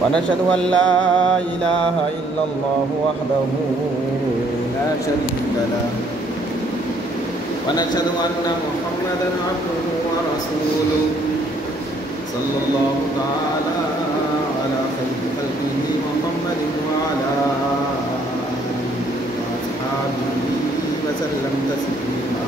ونشهد أن لا إله إلا الله وحده لا شريك له ونشهد أن محمدا عبده ورسوله صلى الله تعالى على خير خلقه محمد وعلى آله وأصحابه وسلم تسليما.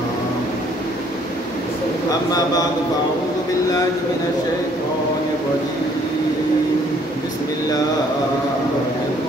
أما بعد فأعوذ بالله من الشيطان الرجيم. بسم الله الرحمن الرحيم.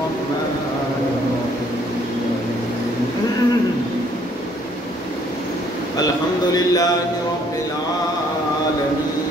الحمد لله رب العالمين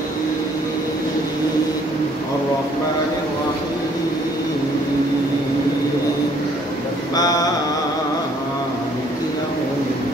الرحمن الرحيم مالك يوم الدين.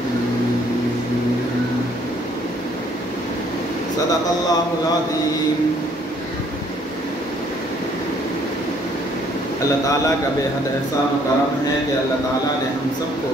صدق الله العظيم. اللہ تعالیٰ کا بے حد احسان و کرم ہے کہ اللہ تعالیٰ نے ہم سب کو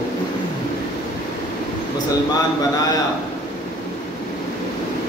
مسلمان بنایا،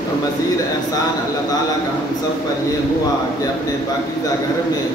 اور مزید احسان اللہ تعالیٰ کا ہم سب پر یہ ہوا کہ اپنے پاکیزہ گھر میں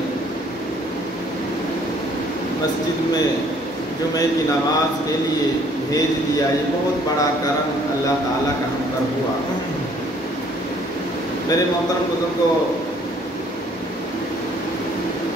مسجد میں جمعے کی نماز کے لیے بھیج دیا. یہ بہت بڑا کرم اللہ تعالیٰ کا ہم پر ہوا. میرے محترم بزرگوں،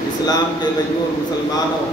اسلام کے بھائیوں اور مسلمانوں،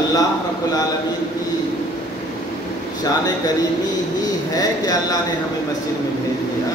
اللہ رب العالمین کی شان کریمی ہی ہے کہ اللہ نے ہمیں مسجد میں بھیج دیا.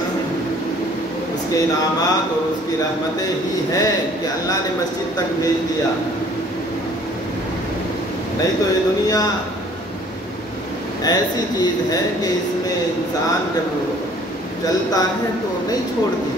اس کے انعامات اور اس کی رحمتیں ہی ہیں کہ اللہ نے مسجد تک بھیج دیا. نہیں تو یہ دنیا ایسی چیز ہے کہ اس میں انسان جب چلتا ہے تو نہیں چھوڑتی.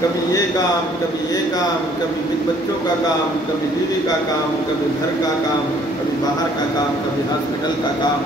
کبھی یہ کام، کبھی یہ کام، کبھی بچوں کا کام، کبھی بیوی کا کام، کبھی گھر کا کام، کبھی باہر کا کام، کبھی ہاسپٹل کا کام،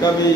کبھی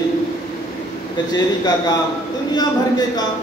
کچہری کا کام، دنیا بھر کے کام.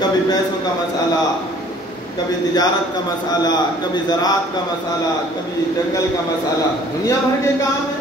کبھی پیسوں کا مسئلہ، کبھی تجارت کا مسئلہ، کبھی زراعت کا مسئلہ، کبھی جنگل کا مسئلہ، دنیا بھر کے کام ہے.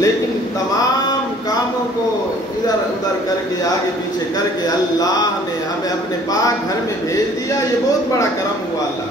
لیکن تمام کاموں کو ادھر ادھر کر کے آگے پیچھے کر کے اللہ نے ہمیں اپنے پاک گھر میں بھیج دیا. یہ بہت بڑا کرم ہوا اللہ.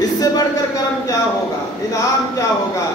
اس سے بڑھ کر کرم کیا ہوگا، انعام کیا ہوگا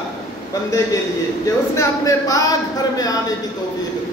بندے کے لیے کہ اس نے اپنے پاک گھر میں آنے کی توفیق دی.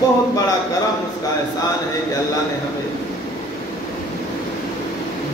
بہت بڑا کرم، اس کا احسان ہے کہ اللہ نے ہمیں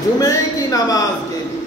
جمعے کی نماز کے لیے،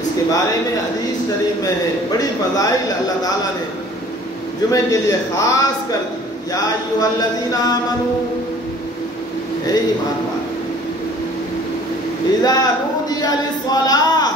اس کے بارے میں حدیث شریف میں ہے، بڑی فضائل اللہ تعالیٰ نے جمعے کے لیے خاص کر دی. یا ایھا الذین آمنوا، اے ایمان والو، اذا نودی للصلاۃ،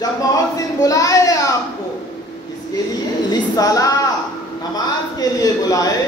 جب مؤذن بلائے آپ کو اس کے لیے، للصلاۃ، نماز کے لیے بلائے،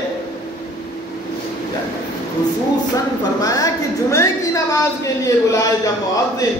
خصوصاً فرمایا کہ جمعے کی نماز کے لیے بلائے جب مؤذن،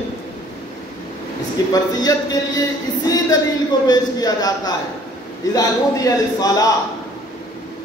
اس کی فرضیت کے لیے اسی دلیل کو پیش کیا جاتا ہے. اذا نودی للصلاۃ،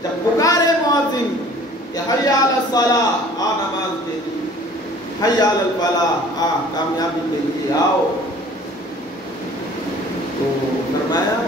جب پکارے مؤذن کہ حی علی الصلاۃ، آ نماز کے لیے، حی علی الفلاح، آ کامیابی کے لیے آؤ، تو فرمایا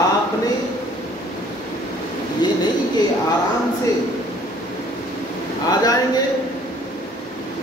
آپ نے یہ نہیں کہ آرام سے آ جائیں گے،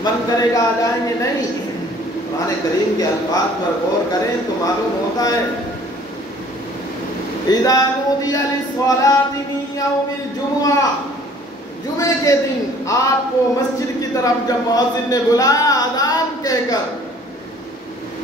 من کرے گا آ جائیں گے، نہیں. قرآن کریم کے الفاظ پر غور کریں تو معلوم ہوتا ہے اذا نودی للصلاۃ من یوم الجمعہ، جمعے کے دن آپ کو مسجد کی طرف جب مؤذن نے بلایا اذان کہہ کر،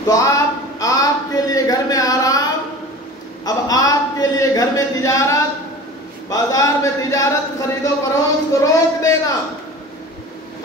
تو آپ کے لیے گھر میں آرام، اب آپ کے لیے گھر میں تجارت، بازار میں تجارت، خرید و فروخت کو روک دینا.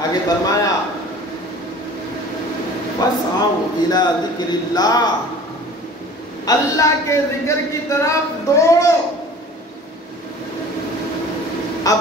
آگے فرمایا فَاسْعَوْا إِلَىٰ ذِكْرِ اللَّهِ، اللہ کے ذکر کی طرف دوڑو. اب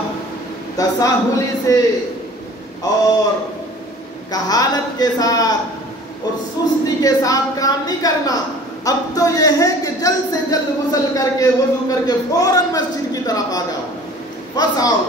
تساہلی سے اور کہالت کے ساتھ اور سستی کے ساتھ کام نہیں کرنا. اب تو یہ ہے کہ جلد سے جلد غسل کر کے، وضو کر کے فوراً مسجد کی طرف آ جاؤ. فَاسْعَوْا،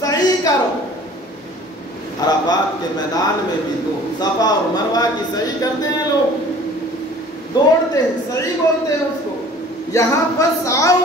سعی کرو. عرفات کے میدان میں بھی تو صفا اور مروہ کی سعی کرتے ہیں لوگ، دوڑتے ہیں، سعی بولتے ہیں اس کو. یہاں پر سعو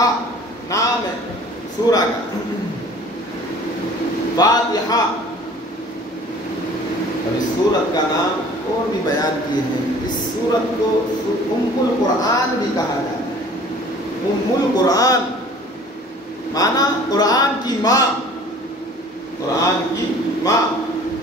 فاتحہ نام ہے سورہ کا، فاتحہ۔ اب اس سورت کا نام اور بھی بیان کیے ہیں، اس سورت کو ام القرآن بھی کہا جاتا ہے۔ ام القرآن مانا قرآن کی ماں، قرآن کی ماں۔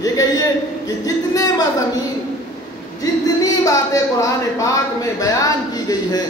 یہ کہیے کہ جتنے مضامین، جتنی باتیں قرآن پاک میں بیان کی گئی ہے،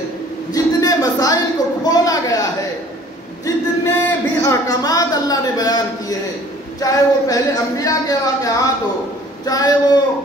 جتنے مسائل کو کھولا گیا ہے، جتنے بھی احکامات اللہ نے بیان کیے ہیں، چاہے وہ پہلے انبیاء کے واقعات ہو، چاہے وہ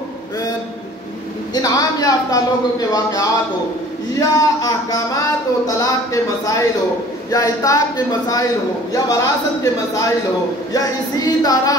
انعام یافتہ لوگوں کے واقعات ہو، یا احکامات و طلاق کے مسائل ہو، یا عتاب کے مسائل ہو، یا وراثت کے مسائل ہو، یا اسی طرح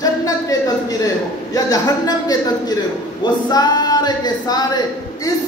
جنت کے تذکرے ہو یا جہنم کے تذکرے ہو، وہ سارے کے سارے اس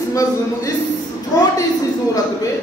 چھوٹی سی صورت میں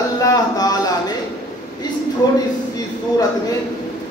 اللہ تعالیٰ نے اس چھوٹی سی صورت میں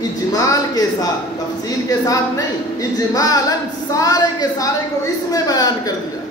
اجمال کے ساتھ، تفصیل کے ساتھ نہیں، اجمالاً سارے کے سارے کو اس میں بیان کر دیا۔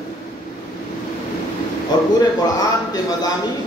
اور پورے قرآن کے مضامین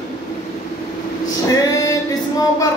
6 قسموں پر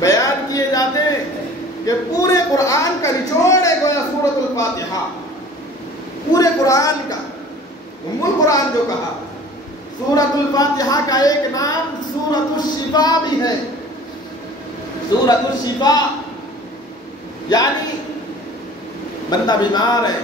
بیان کیے جاتے ہیں کہ پورے قرآن کا نچوڑ ہے گویا سورۃ الفاتحہ، پورے قرآن کا ام القرآن جو کہا۔ سورۃ الفاتحہ کا ایک نام سورۃ الشفا بھی ہے، سورۃ الشفا، یعنی بندہ بیمار ہے،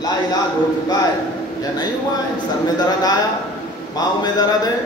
لا علاج ہو چکا ہے یا نہیں ہوا ہے، سر میں درد آیا، پاؤں میں درد ہے،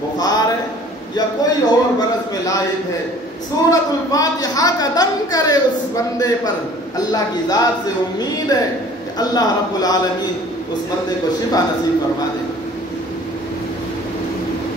بخار ہے، یا کوئی اور مرض میں لاحق ہے، سورۃ الفاتحہ کا دم کرے اس بندے پر، اللہ کی ذات سے امید ہے کہ اللہ رب العالمین اس بندے کو شفا نصیب فرما دے۔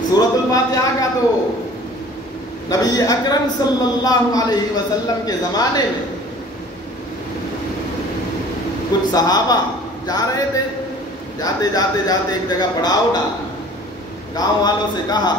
سورۃ الفاتحہ کا تو نبی اکرم صلی اللہ علیہ وسلم کے زمانے میں کچھ صحابہ جا رہے تھے، جاتے جاتے ایک جگہ پڑاؤ ڈالا، گاؤں والوں سے کہا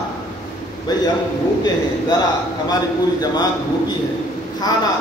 بھئی ہم بھوکے ہیں، ذرا ہماری پوری جماعت بھوکی ہے، کھانا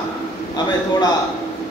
ہمیں تھوڑا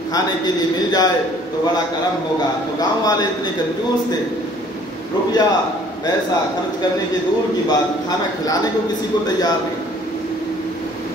کھانے کے لیے مل جائے تو بڑا کرم ہوگا۔ تو گاؤں والے اتنے کنجوس تھے، روپیہ پیسہ خرچ کرنے کے دور کی بات، کھانا کھلانے کو کسی کو تیار نہیں۔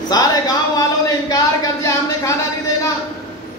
سارے گاؤں والوں نے انکار کر دیا، ہم نے کھانا نہیں دینا،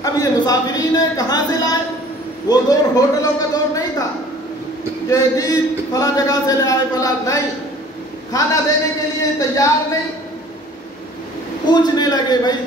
اب یہ مسافرین ہیں کہاں سے لائے؟ وہ دور ہوٹلوں کا دور نہیں تھا کہ جی فلاں جگہ سے لے آئے، فلاں نہیں، کھانا دینے کے لیے تیار نہیں۔ پوچھنے لگے بھائی،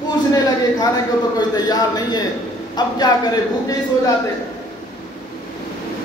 پوچھنے لگے کھانے کو تو کوئی تیار نہیں ہے، اب کیا کرے، بھوکے ہی سو جاتے۔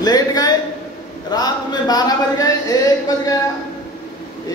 لیٹ گئے، رات میں 12 بج گئے، 1 بج گیا،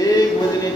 1 بجنے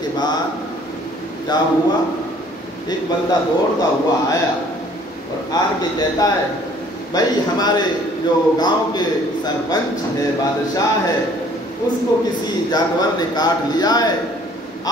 کے بعد کیا ہوا؟ ایک بندہ دوڑتا ہوا آیا اور آ کے کہتا ہے بھائی ہمارے جو گاؤں کے سرپنچ ہے، بادشاہ ہے، اس کو کسی جانور نے کاٹ لیا ہے،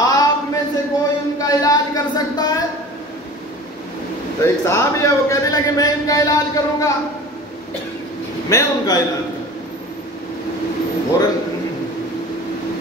آپ میں سے کوئی ان کا علاج کر سکتا ہے؟ تو ایک صحابی ہے، وہ کہنے لگے میں ان کا علاج کروں گا، میں ان کا علاج کروں۔ فوراً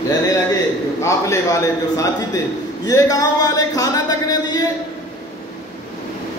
کہنے لگے جو قافلے والے جو ساتھی تھے، یہ گاؤں والے کھانا تک نے دیے،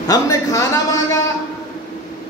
ہم نے کھانا مانگا،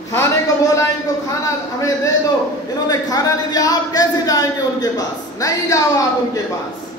کھانے کو بولا ان کو کھانا ہمیں دے دو، انہوں نے کھانا نہیں دیا، آپ کیسے جائیں گے ان کے پاس؟ نہیں جاؤ آپ ان کے پاس،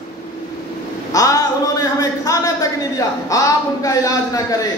انہوں نے ہمیں کھانا تک نہیں دیا، آپ ان کا علاج نہ کریں۔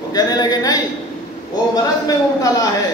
وہ کہنے لگے نہیں، وہ مرض میں مبتلا ہے،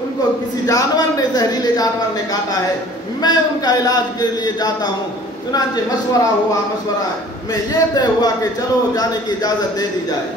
ان کو کسی جانور نے، زہریلے جانور نے کاٹا ہے، میں ان کا علاج کے لیے جاتا ہوں۔ چنانچہ مشورہ میں یہ طے ہوا کہ چلو جانے کی اجازت دے دی جائے۔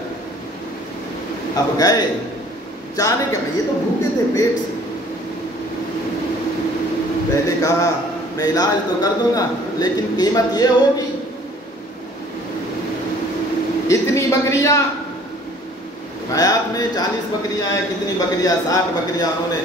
اب گئے، جانے کے یہ تو بھوکے تھے پیٹ سے، پہلے کہا میں علاج تو کر دوں گا لیکن قیمت یہ ہوگی، اتنی بکریاں، روایات میں 40 بکریاں ہیں، کتنی بکریاں، 60 بکریاں انہوں نے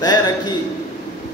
طے رکھی،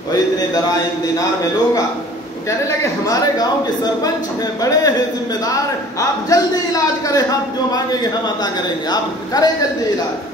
اور اتنے دراہم دینار میں لوگا۔ وہ کہنے لگے ہمارے گاؤں کے سرپنچ ہیں، بڑے ہیں، ذمہ دار ہیں، آپ جلدی علاج کریں، ہم جو مانگیں گے ہم عطا کریں گے، آپ کریں جلدی علاج۔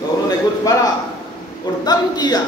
تو انہوں نے کچھ پڑھا اور دم کیا،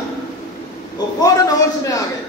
وہ فوراً ہوش میں آ گئے،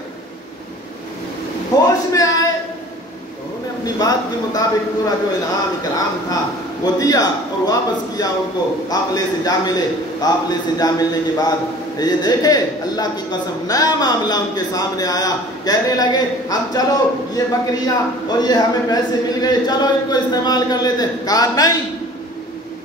ہوش میں آئے تو انہوں نے اپنی بات کے مطابق پورا جو انعام اکرام تھا وہ دیا اور واپس کیا ان کو، قافلے سے جا ملے۔ قافلے سے جا ملنے کے بعد یہ دیکھے اللہ کی قسم نیا معاملہ ان کے سامنے آیا. کہنے لگے ہم چلو یہ بکریاں اور یہ ہمیں پیسے مل گئے, چلو ان کو استعمال کر لیتے. کہا نہیں,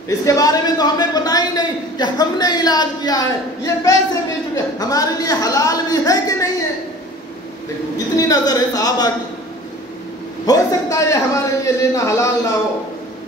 اس کے بارے میں تو ہمیں پتہ ہی نہیں کہ ہم نے علاج کیا ہے, یہ پیسے مل چکے, ہمارے لیے حلال بھی ہے کہ نہیں ہے. دیکھو کتنی نظر ہے صحابہ کی. ہو سکتا ہے ہمارے لیے لینا حلال نہ ہو,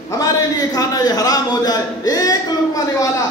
ہمارے لیے کھانا یہ حرام ہو جائے, ایک لقمہ والا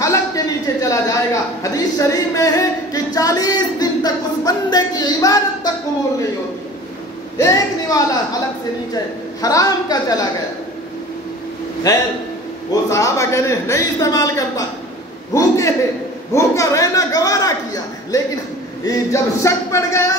حلق کے نیچے چلا جائے گا. حدیث شریف میں ہے کہ 40 دن تک اس بندے کی عبادت تک قبول نہیں ہوتی. ایک نوالا حلق سے نیچے حرام کا چلا گیا. خیر وہ صحابہ کہنے نہیں استعمال کرتا, بھوکے تھے, بھوکا رہنا گوارا کیا, لیکن جب شک پڑ گیا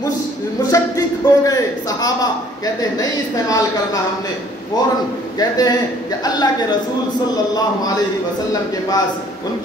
مشکک ہو گئے صحابہ, کہتے ہیں نہیں استعمال کرنا ہم نے. فوراً کہتے ہیں کہ اللہ کے رسول صلی اللہ علیہ وسلم کے پاس ان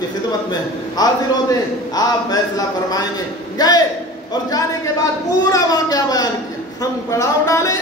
کی خدمت میں حاضر ہوتے ہیں, آپ فیصلہ فرمائیں گے. گئے اور جانے کے بعد پورا واقعہ بیان کیا. ہم پڑاؤ ڈالے,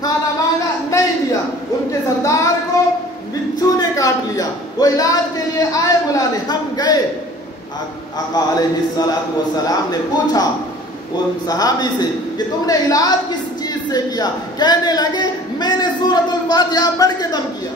کھانا مانگا, نہیں دیا. ان کے سردار کو بچھو نے کاٹ لیا, وہ علاج کے لیے آئے بلانے. ہم گئے, آقا علیہ الصلوۃ والسلام نے پوچھا وہ صحابی سے کہ تم نے علاج کس چیز سے کیا؟ کہنے لگے میں نے سورۃ الفاتحہ پڑھ کے دم کیا.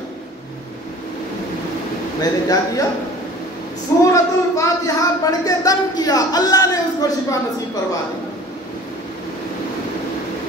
میں نے کیا کیا؟ سورۃ الفاتحہ پڑھ کے دم کیا. اللہ نے اس کو شفا نصیب فرما دی.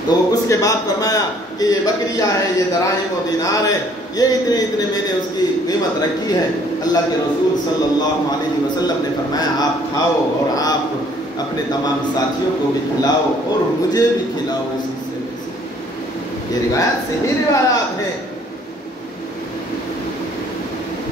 تو اس کے بعد فرمایا کہ یہ بکریاں ہے, یہ دراہم و دینار ہے, یہ اتنے میں نے اس کی قیمت رکھی ہے. اللہ کے رسول صلی اللہ علیہ وسلم نے فرمایا آپ کھاؤ اور آپ اپنے تمام ساتھیوں کو بھی کھلاؤ اور مجھے بھی کھلاؤ اس حصے میں سے. یہ روایت صحیح روایات ہیں.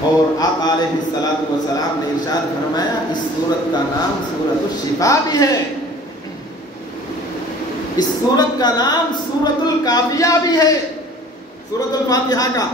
اور آقا علیہ الصلوۃ والسلام نے ارشاد فرمایا اس سورت کا نام سورۃ الشفا بھی ہے, اس سورت کا نام سورۃ الکافیہ بھی ہے. سورۃ الفاتحہ کا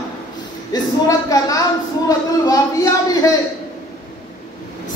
اس سورت کا نام سورۃ الواقعہ بھی ہے.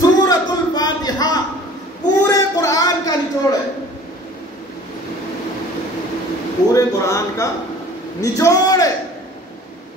سورۃ الفاتحہ پورے قرآن کا نچوڑ ہے, پورے قرآن کا نچوڑ ہے.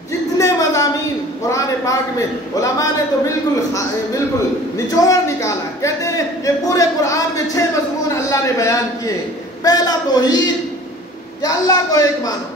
جتنے مضامین قرآن پاک میں علماء نے تو بالکل نچوڑ نکالا. کہتے ہیں کہ پورے قرآن میں 6 مضمون اللہ نے بیان کیے ہیں. پہلا توحید, کہ اللہ کو ایک مانو,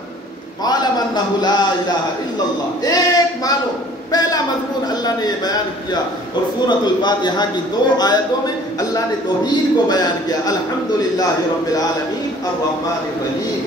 فَاعْلَمْ أَنَّهُ لَا إِلَٰهَ إِلَّا اللَّهُ, ایک مانو. پہلا مضمون اللہ نے یہ بیان کیا. اور سورۃ الفاتحہ کی 2 آیتوں میں اللہ نے توحید کو بیان کیا. الحمدللہ رب العالمین الرحمن الرحیم.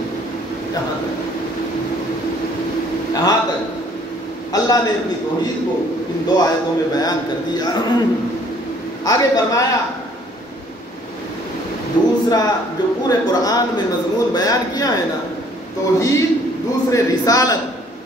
یہاں تک اللہ نے اپنی توحید کو ان 2 آیتوں میں بیان کر دیا. آگے فرمایا دوسرا جو پورے قرآن میں مضمون بیان کیا ہے نا, توحید, دوسرے رسالت,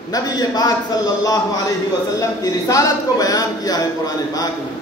نبی پاک صلی اللہ علیہ وسلم کی رسالت کو بیان کیا ہے قرآن پاک میں.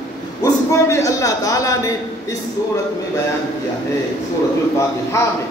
اس کو بھی اللہ تعالیٰ نے اس سورت میں بیان کیا ہے, سورۃ الفاتحہ میں.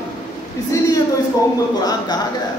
اسی لیے تو اس کو ام القرآن کہا گیا.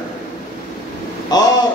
اور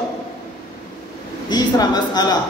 تیسرا مسئلہ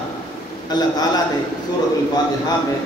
اللہ تعالیٰ نے سورۃ الفاتحہ میں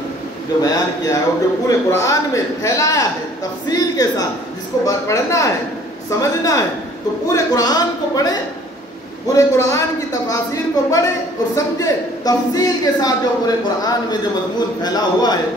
جو بیان کیا ہے اور جو پورے قرآن میں پھیلایا ہے تفصیل کے ساتھ, جس کو پڑھنا ہے سمجھنا ہے تو پورے قرآن کو پڑھے, پورے قرآن کی تفاسیر کو پڑھے اور سمجھے تفصیل کے ساتھ. جو پورے قرآن میں جو مضمون پھیلا ہوا ہے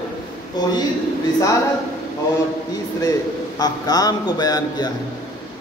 توحید, رسالت اور تیسرے احکام کو بیان کیا ہے.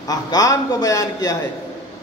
احکام کو بیان کیا ہے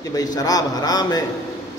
کہ بھئی شراب حرام ہے,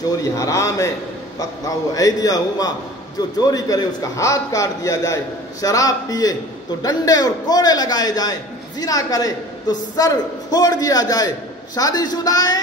چوری حرام ہے, فاقطعوا ایدیہما, جو چوری کرے اس کا ہاتھ کاٹ دیا جائے, شراب پیے تو ڈنڈے اور کوڑے لگائے جائیں, زنا کرے تو سر پھوڑ دیا جائے, شادی شدہ ہے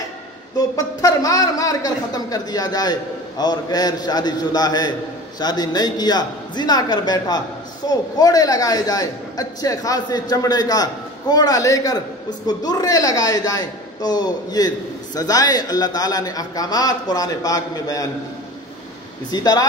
تو پتھر مار مار کر ختم کر دیا جائے, اور غیر شادی شدہ ہے, شادی نہیں کیا, زنا کر بیٹھا, 100 کوڑے لگائے جائے, اچھے خاصے چمڑے کا کوڑا لے کر اس کو درے لگائے جائیں. تو یہ سزائیں اللہ تعالیٰ نے احکامات قرآن پاک میں بیان کی. اسی طرح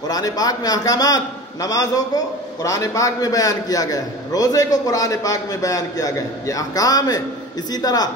قرآن پاک میں احکامات, نمازوں کو قرآن پاک میں بیان کیا گیا ہے, روزے کو قرآن پاک میں بیان کیا گیا ہے, یہ احکام ہے. اسی طرح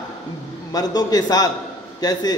مردوں کے ساتھ کیسے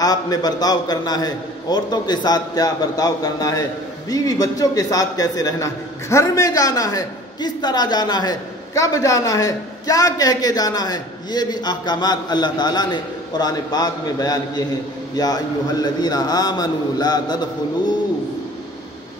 آپ نے برتاؤ کرنا ہے, عورتوں کے ساتھ کیا برتاؤ کرنا ہے, بیوی بچوں کے ساتھ کیسے رہنا ہے, گھر میں جانا ہے کس طرح جانا ہے, کب جانا ہے, کیا کہہ کے جانا ہے, یہ بھی احکامات اللہ تعالیٰ نے قرآن پاک میں بیان کیے ہیں. یا ایھا الذین آمنوا لا تدخلوا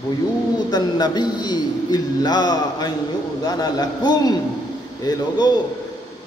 بیوت النبی الا ان یؤذن لکم، اے لوگو،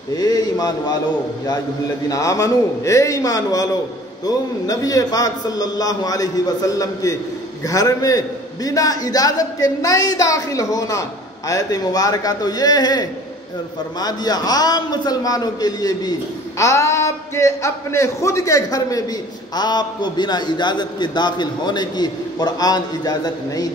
اے ایمان والو، یا ایھا الذین آمنوا، اے ایمان والو، تم نبی پاک صلی اللہ علیہ وسلم کے گھر میں بنا اجازت کے نہیں داخل ہونا۔ آیت مبارکہ تو یہ ہے، اور فرما دیا عام مسلمانوں کے لیے بھی، آپ کے اپنے خود کے گھر میں بھی آپ کو بنا اجازت کے داخل ہونے کی قرآن اجازت نہیں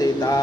دیتا۔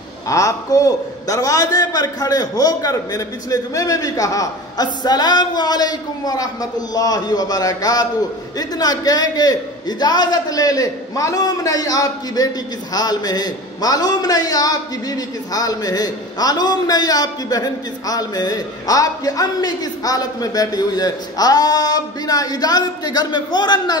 آپ کو دروازے پر کھڑے ہو کر، میں نے پچھلے جمعے میں بھی کہا، السلام علیکم ورحمۃ اللہ وبرکاتہ، اتنا کہہ کے اجازت لے لے۔ معلوم نہیں آپ کی بیٹی کس حال میں ہے، معلوم نہیں آپ کی بیوی کس حال میں ہے، معلوم نہیں آپ کی بہن کس حال میں ہے، آپ کی امی کس حالت میں بیٹھی ہوئی ہے، آپ بنا اجازت کے گھر میں فوراً نہ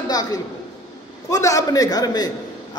داخل ہو۔ خود اپنے گھر میں،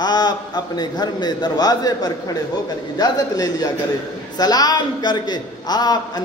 آپ اپنے گھر میں دروازے پر کھڑے ہو کر اجازت لے لیا کرے، سلام کر کے آپ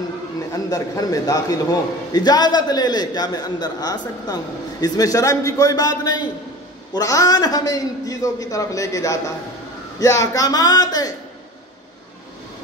اندر گھر میں داخل ہوں، اجازت لے لے، کیا میں اندر آ سکتا ہوں؟ اس میں شرم کی کوئی بات نہیں۔ قرآن ہمیں ان چیزوں کی طرف لے کے جاتا ہے، یہ احکامات ہیں۔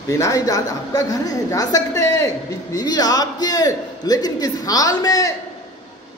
بنا اجازت آپ کا گھر ہے، جا سکتے ہیں، بیوی آپ کی ہے، لیکن کس حال میں،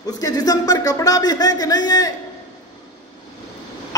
اس کے جسم پر کپڑا بھی ہے کہ نہیں ہے،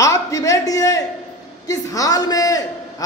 آپ کی بیٹی ہے، کس حال میں،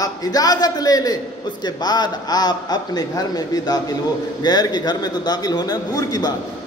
آپ اجازت لے لیں، اس کے بعد آپ اپنے گھر میں بھی داخل ہو۔ غیر کے گھر میں تو داخل ہونا دور کی بات ہے۔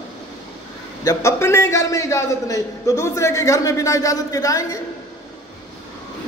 جب اپنے گھر میں اجازت نہیں تو دوسرے کے گھر میں بنا اجازت کے جائیں گے؟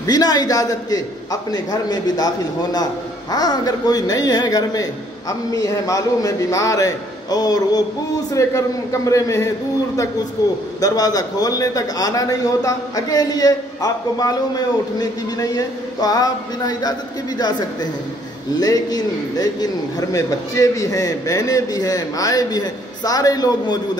بنا اجازت کے اپنے گھر میں بھی داخل ہونا۔ ہاں، اگر کوئی نہیں ہے گھر میں، امی ہے، معلوم ہے بیمار ہے، اور وہ دوسرے کمرے میں ہے، دور تک اس کو دروازہ کھولنے تک آنا نہیں ہوتا، اکیلی ہے، آپ کو معلوم ہے اٹھنے کی بھی نہیں ہے، تو آپ بنا اجازت کے بھی جا سکتے ہیں۔ لیکن گھر میں بچے بھی ہیں، بہنیں بھی ہیں، مائیں بھی ہیں، سارے لوگ موجود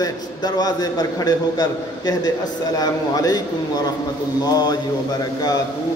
ہیں، دروازے پر کھڑے ہو کر کہہ دے السلام علیکم ورحمۃ اللہ وبرکاتہ۔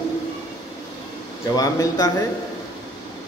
جواب ملتا ہے؟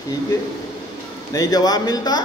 ٹھیک ہے، نہیں جواب ملتا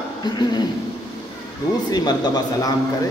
دوسری مرتبہ سلام کرے۔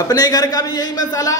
اپنے گھر کا بھی یہی مسئلہ،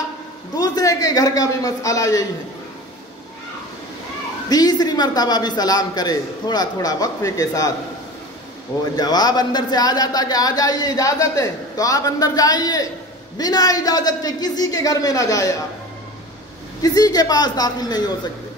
دوسرے کے گھر کا بھی مسئلہ یہی ہے، تیسری مرتبہ بھی سلام کرے، تھوڑا تھوڑا وقفے کے ساتھ۔ وہ جواب اندر سے آ جاتا کہ آ جائیے، اجازت ہے تو آپ اندر جائیے، بنا اجازت کے کسی کے گھر میں نہ جائے، آپ کسی کے پاس داخل نہیں ہو سکتے۔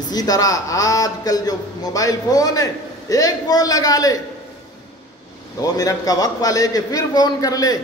اسی طرح آج کل جو موبائل فون ہے، ایک فون لگا لے، 2 منٹ کا وقفہ لے کے پھر فون کر لے،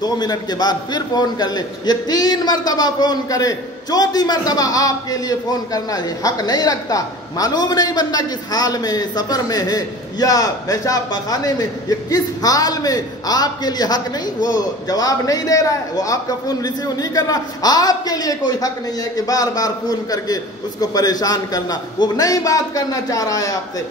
2 منٹ کے بعد پھر فون کر لے، یہ 3 مرتبہ فون کرے، 4تھی مرتبہ آپ کے لیے فون کرنا یہ حق نہیں رکھتا۔ معلوم نہیں بندہ کس حال میں ہے، سفر میں ہے یا پیشاب پخانے میں، یہ کس حال میں، آپ کے لیے حق نہیں، وہ جواب نہیں دے رہا ہے، وہ آپ کا فون ریسیو نہیں کر رہا، آپ کے لیے کوئی حق نہیں ہے کہ بار بار فون کر کے اس کو پریشان کرنا، وہ نہیں بات کرنا چاہ رہا ہے آپ سے،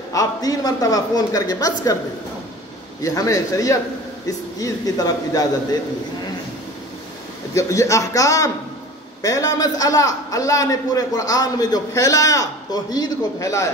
آپ 3 مرتبہ فون کر کے بس کر دیں۔ یہ ہمیں شریعت اس چیز کی طرف اجازت دیتی ہے۔ یہ احکام، پہلا مسئلہ اللہ نے پورے قرآن میں جو پھیلایا، توحید کو پھیلایا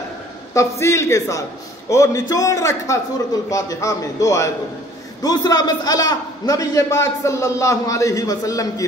تفصیل کے ساتھ اور نچوڑ رکھا سورۃ الفاتحہ میں 2 آیتوں میں۔ دوسرا مسئلہ نبی پاک صلی اللہ علیہ وسلم کی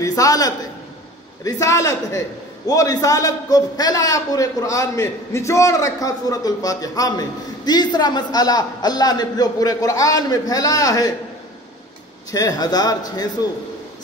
رسالت ہے، وہ رسالت کو پھیلایا پورے قرآن میں، نچوڑ رکھا سورۃ الفاتحہ میں۔ تیسرا مسئلہ اللہ نے جو پورے قرآن میں پھیلایا ہے، 6600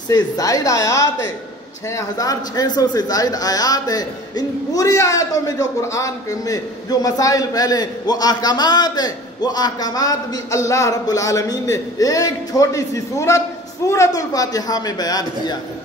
سے زائد آیات ہے، 6600 سے زائد آیات ہیں۔ ان پوری آیتوں میں جو قرآن میں جو مسائل پھیلے وہ احکامات ہیں، وہ احکامات بھی اللہ رب العالمین نے ایک چھوٹی سی سورۃ الفاتحہ میں بیان کیا ہے،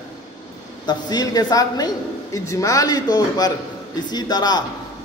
تفصیل کے ساتھ نہیں، اجمالی طور پر۔ اسی طرح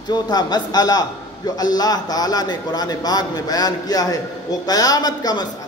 چوتھا مسئلہ جو اللہ تعالیٰ نے قرآن پاک میں بیان کیا ہے، وہ قیامت کا مسئلہ،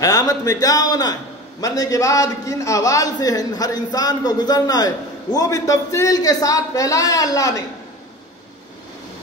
قیامت میں کیا ہونا ہے، مرنے کے بعد کن احوال سے ہر انسان کو گزرنا ہے، وہ بھی تفصیل کے ساتھ پھیلایا اللہ نے۔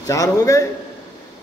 4 ہو گئے۔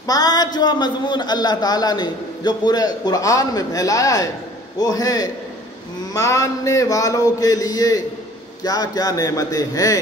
5واں مضمون اللہ تعالیٰ نے جو پورے قرآن میں پھیلایا ہے، وہ ہے ماننے والوں کے لیے کیا کیا نعمتیں ہیں،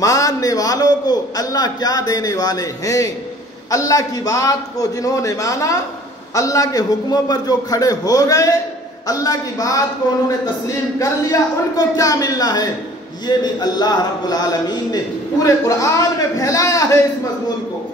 ماننے والوں کو اللہ کیا دینے والے ہیں، اللہ کی بات کو جنہوں نے مانا، اللہ کے حکموں پر جو کھڑے ہو گئے، اللہ کی بات کو انہوں نے تسلیم کر لیا، ان کو کیا ملنا ہے، یہ بھی اللہ رب العالمین نے پورے قرآن میں پھیلایا ہے اس مضمون کو۔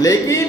لیکن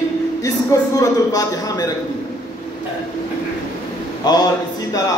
اس کو سورۃ الفاتحہ میں رکھ دیا۔ اور اسی طرح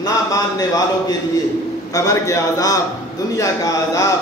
نہ ماننے والوں کے لیے قبر کے عذاب، دنیا کا عذاب،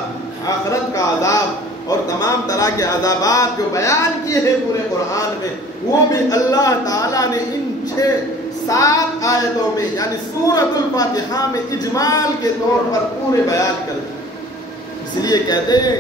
آخرت کا عذاب اور تمام طرح کے عذابات جو بیان کیے ہیں پورے قرآن میں، وہ بھی اللہ تعالیٰ نے ان 6-7 آیتوں میں یعنی سورۃ الفاتحہ میں اجمال کے طور پر پورے بیان کر دیا۔ اس لیے کہتے ہیں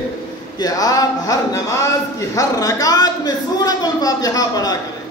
کہ آپ ہر نماز کی ہر رکعت میں سورۃ الفاتحہ پڑھا کریں،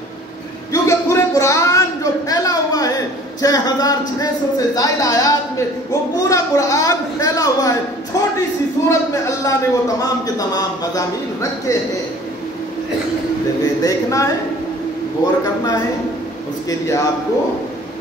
کیونکہ پورے قرآن جو پھیلا ہوا ہے 6600 سے زائد آیات میں، وہ پورا قرآن پھیلا ہوا ہے، چھوٹی سی سورت میں اللہ نے وہ تمام کے تمام مضامین رکھے ہیں۔ دیکھنا ہے، غور کرنا ہے، اس کے لیے آپ کو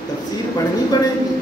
تفسیر پڑھنی پڑے گی،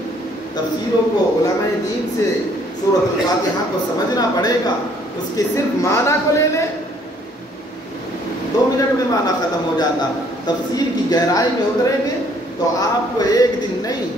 تفسیروں کو علماء دین سے سورۃ الفاتحہ کو سمجھنا پڑے گا۔ اس کے صرف معنی کو لے لیں 2 منٹ میں معنی ختم ہو جاتا، تفسیر کی گہرائی میں اتریں گے تو آپ کو 1 دن نہیں،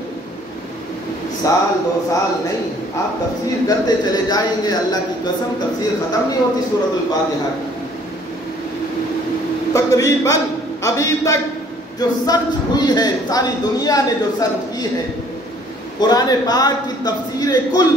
سال 2 سال نہیں، آپ تفسیر کرتے چلے جائیں گے، اللہ کی قسم تفسیر ختم نہیں ہوتی سورۃ الفاتحہ کی۔ تقریباً ابھی تک جو سرچ ہوئی ہے، ساری دنیا نے جو سرچ کی ہے، قرآن پاک کی تفسیریں کل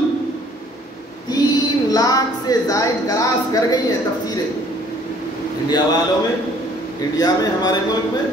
3 لاکھ سے زائد کراس کر گئی ہیں تفسیریں۔ انڈیا والوں میں، انڈیا میں، ہمارے ملک میں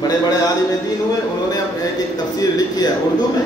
بڑے بڑے عالم دین ہوئے، انہوں نے ایک تفسیر لکھی ہے اردو میں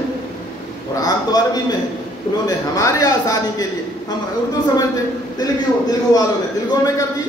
اور عام تو عربی میں، انہوں نے ہماری آسانی کے لیے، ہم اردو سمجھتے ہیں، تیلگو والوں نے تیلگو میں کر دی،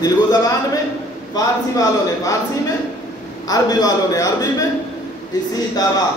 تیلگو زبان میں، فارسی والوں نے فارسی میں، عربی والوں نے عربی میں، اسی طرح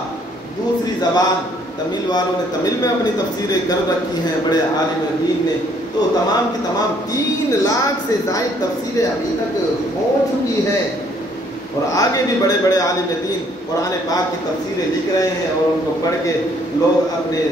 دوسری زبان تمل والوں نے تمل میں اپنی تفسیریں کر رکھی ہیں بڑے عالم دین نے۔ تو تمام کی تمام 3 لاکھ سے زائد تفسیریں ابھی تک ہو چکی ہیں، اور آگے بھی بڑے بڑے عالم دین قرآن پاک کی تفسیریں لکھ رہے ہیں، اور ان کو پڑھ کے لوگ اپنے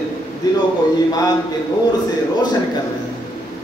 دلوں کو ایمان کے نور سے روشن کر رہے ہیں۔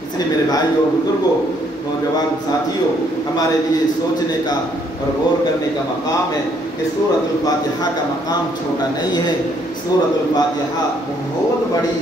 اس لیے میرے بھائیوں اور بزرگوں، نوجوان ساتھیوں، ہمارے لیے سوچنے کا اور غور کرنے کا مقام ہے کہ سورۃ الفاتحہ کا مقام چھوٹا نہیں ہے۔ سورۃ الفاتحہ بہت بڑی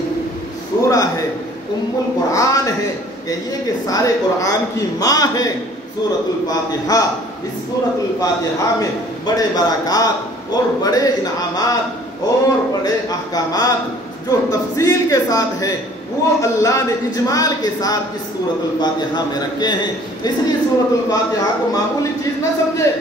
سورہ ہے، ام القرآن ہے، کہ سارے قرآن کی ماں ہے سورۃ الفاتحہ۔ اس سورۃ الفاتحہ میں بڑے برکات اور بڑے انعامات اور بڑے احکامات جو تفصیل کے ساتھ ہیں، وہ اللہ نے اجمال کے ساتھ اس سورۃ الفاتحہ میں رکھے ہیں۔ اس لیے سورۃ الفاتحہ کو معمولی چیز نہ سمجھے۔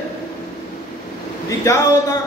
یہ کیا ہوتا؟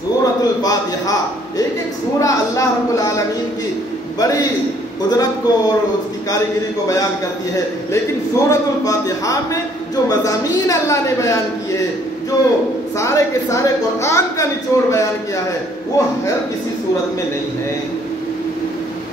سورۃ الفاتحہ ایک سورہ اللہ رب العالمین کی بڑی قدرت کو اور اس کی کاریگری کو بیان کرتی ہے، لیکن سورۃ الفاتحہ میں جو مضامین اللہ نے بیان کیے، جو سارے کے سارے قرآن کا نچوڑ بیان کیا ہے، وہ ہر کسی سورت میں نہیں ہے،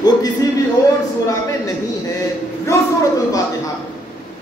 وہ کسی بھی اور سورہ میں نہیں ہے جو سورۃ الفاتحہ۔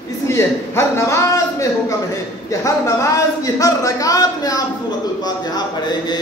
اس لیے ہر نماز میں حکم ہے کہ ہر نماز کی ہر رکعت میں آپ سورۃ الفاتحہ پڑھیں گے۔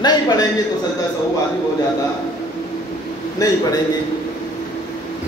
نہیں پڑھیں گے تو سجدہ سہو واجب ہو جاتا، نہیں پڑھیں گے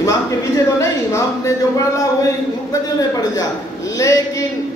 امام کے پیچھے تو نہیں، امام نے جو پڑھا وہی مقتدیوں نے پڑھ لیا، لیکن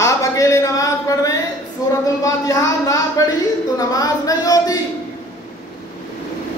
آپ اکیلے نماز پڑھ رہے ہیں، سورۃ الفاتحہ نہ پڑھی تو نماز نہیں ہوتی،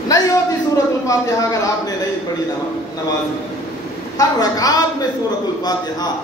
نہیں ہوتی سورۃ الفاتحہ اگر آپ نے نہیں پڑھی نماز میں۔ ہر رکعت میں سورۃ الفاتحہ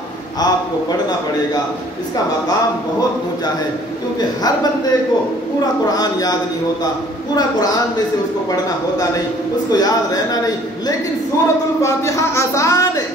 آپ کو پڑھنا پڑے گا۔ اس کا مقام بہت اونچا ہے، کیونکہ ہر بندے کو پورا قرآن یاد نہیں ہوتا، پورا قرآن میں سے اس کو پڑھنا ہوتا نہیں، اس کو یاد رہنا نہیں، لیکن سورۃ الفاتحہ آسان ہے،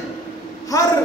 ہر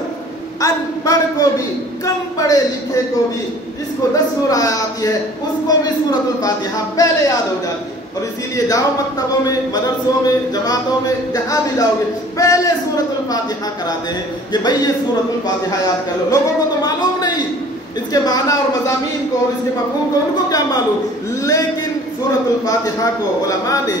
ان پڑھ کو بھی، کم پڑھے لکھے کو بھی، جس کو 10 سورہ آتی ہے اس کو بھی سورۃ الفاتحہ پہلے یاد ہو جاتی ہے۔ اور اسی لیے جاؤ مکتبوں میں، مدرسوں میں، جماعتوں میں، جہاں بھی جاؤ گے پہلے سورۃ الفاتحہ کراتے ہیں کہ بھئی یہ سورۃ الفاتحہ یاد کر لو۔ لوگوں کو تو معلوم نہیں اس کے معنی اور مضامین کو اور اس کے مفہوم کو، ان کو کیا معلوم، لیکن سورۃ الفاتحہ کو علماء نے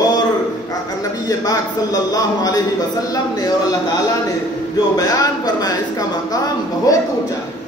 اور نبی پاک صلی اللہ علیہ وسلم نے اور اللہ تعالیٰ نے جو بیان فرمایا، اس کا مقام بہت اونچا ہے،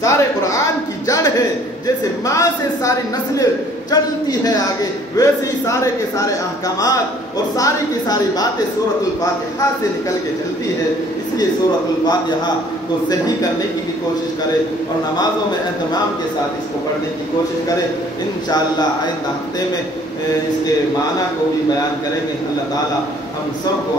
سارے قرآن کی جڑ ہے۔ جیسے ماں سے ساری نسلیں چلتی ہے آگے، ویسے ہی سارے کے سارے احکامات اور ساری کی ساری باتیں سورۃ الفاتحہ سے نکل کے چلتی ہے۔ اس لیے سورۃ الفاتحہ کو صحیح کرنے کی بھی کوشش کرے اور نمازوں میں اہتمام کے ساتھ اس کو پڑھنے کی کوشش کرے۔ انشاءاللہ آئندہ ہفتے میں اس کے معنی کو بھی بیان کریں گے۔ اللہ تعالیٰ ہم سب کو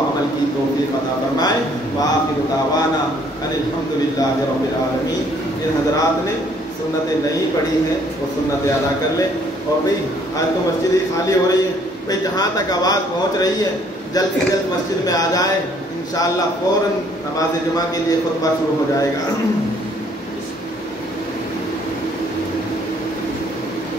عمل کی توفیق عطا فرمائے۔ وآخر دعوانا ان الحمدللہ رب العالمین۔ جن حضرات نے سنتیں نہیں پڑھی ہیں وہ سنتیں ادا کر لیں، اور بھئی آج تو مسجد ہی خالی ہو رہی ہے، بھئی جہاں تک آواز پہنچ رہی ہے جلد سے جلد مسجد میں آ جائیں، انشاءاللہ فوراً نماز جمعہ کے لیے خطبہ شروع ہو جائے گا۔